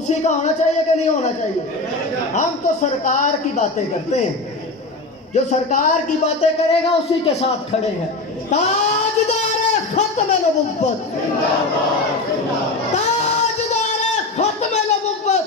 اسی کا ہونا چاہیے کہ نہیں ہونا چاہیے؟ ہم تو سرکار کی باتیں کرتے ہیں، جو سرکار کی باتیں کرے گا اسی کے ساتھ کھڑے ہیں۔ تاجدار ختم نبوت، تاجدار ختم نبوت،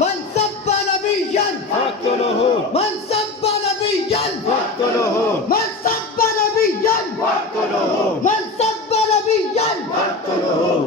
من سب نبیا فاقتلوه من سب نبیا فاقتلوه من سب نبیا فاقتلوه من سب نبیا۔ فاقتلوه۔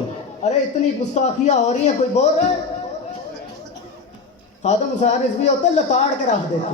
ارے اتنی گستاخیاں ہو رہی ہیں، کوئی بول رہا ہے؟ خادم حسین رضوی ہوتے لتاڑ کے رکھ دیتے،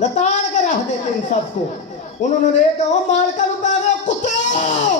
لتاڑ کے رکھ دیتے ان سب کو۔ انہوں نے کہا وہ مال کا روپے گئے کتےو،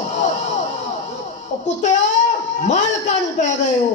او کتےو مال کا روپے گئے ہو۔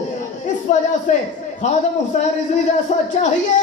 اس وجہ سے خادم حسین رضوی جیسا چاہیے۔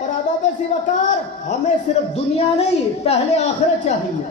اور احباب سی وقار، ہمیں صرف دنیا نہیں، پہلے آخرت چاہیے،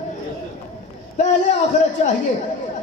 پہلے آخرت چاہیے۔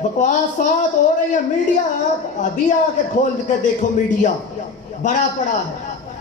بکواسات ہو رہی ہیں، میڈیا ابھی آ کے کھول کے دیکھو، میڈیا بڑا پڑا ہے۔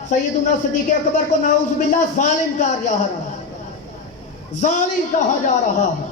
سیدنا صدیق اکبر کو نعوذ باللہ ظالم کہا جا رہا ہے، ظالم کہا جا رہا ہے،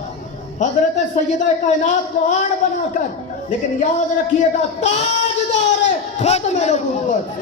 حضرت سیدہ کائنات کو آڑ بنا کر۔ لیکن یاد رکھیے گا، تاجدار ختم نبوت،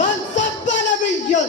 من سب نبیا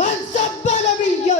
من سب نبیا۔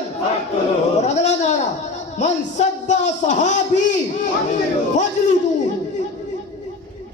اور اگلا نعرہ، من سب صحابی فجلدوہ،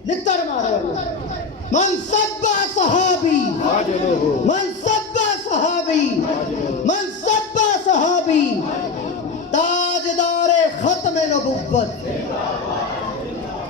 لتر مارو، من سب صحابی من سب صحابی من سب صحابی، تاجدار ختم نبوت۔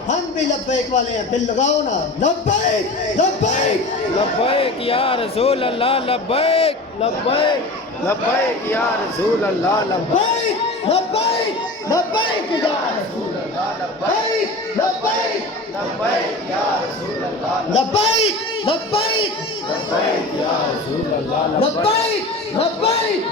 ہم بھی لبیک والے ہیں، دل لگاؤ نا، لبیک لبیک لبیک یا رسول اللہ، لبیک لبیک لبیک یا رسول اللہ، لبیک لبیک لبیک لبیک یا رسول اللہ، لبیک لبیک لبیک یا رسول اللہ، لبیک لبیک لبیک یا رسول اللہ، لبیک لبیک۔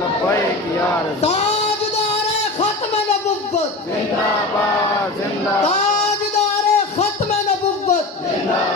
لبیک یا رسول تاجدار ختم نبوت، زندہ باد زندہ تاجدار ختم نبوت،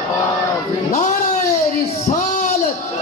باد نعرہ رسالت،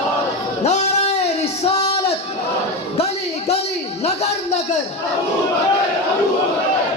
نعرہ رسالت، گلی گلی نگر نگر،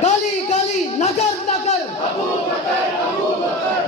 گلی گلی نگر نگر،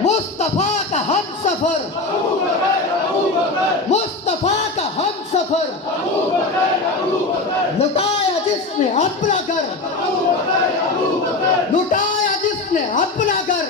مصطفیٰ کا ہم سفر، مصطفیٰ کا ہم سفر، لٹایا جس نے اپنا گھر، لٹایا جس نے اپنا گھر،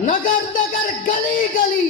نگر نگر گلی گلی،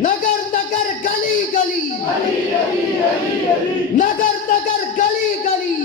نگر نگر گلی گلی، نگر نگر گلی گلی،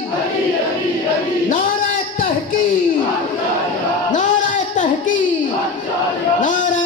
نعرہ تحقیق، نعرہ تحقیق، نعرہ